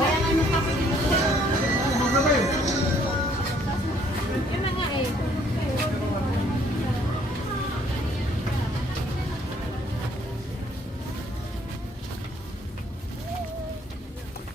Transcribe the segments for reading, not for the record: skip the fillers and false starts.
Yun na nga eh.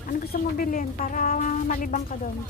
Ano gusto mo bilhin para malibang ka doon?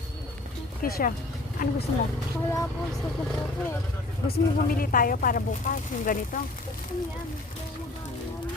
Kisha, ano gusto mo? Wala po sa po eh. Gusto mo bumili tayo para bukas yung ganito? Ano yan?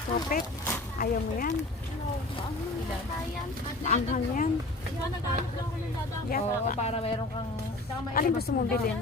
Topet? Ayaw mo yan? Ayan. Maanghang yan. Yes. Oo, para meron kang... Alin gusto mong bilhin?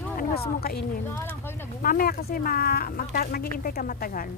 Ano gusto mong kainin? Mamaya kasi mag-iintay ka matagal.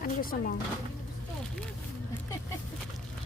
Ano gusto mo?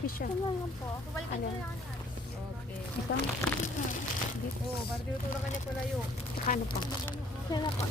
Kisha. Ano nga po? Alin? Okay. Ito? Oo, para tinutulong ka niya palayo. Tsaka ano pa? Kaya po.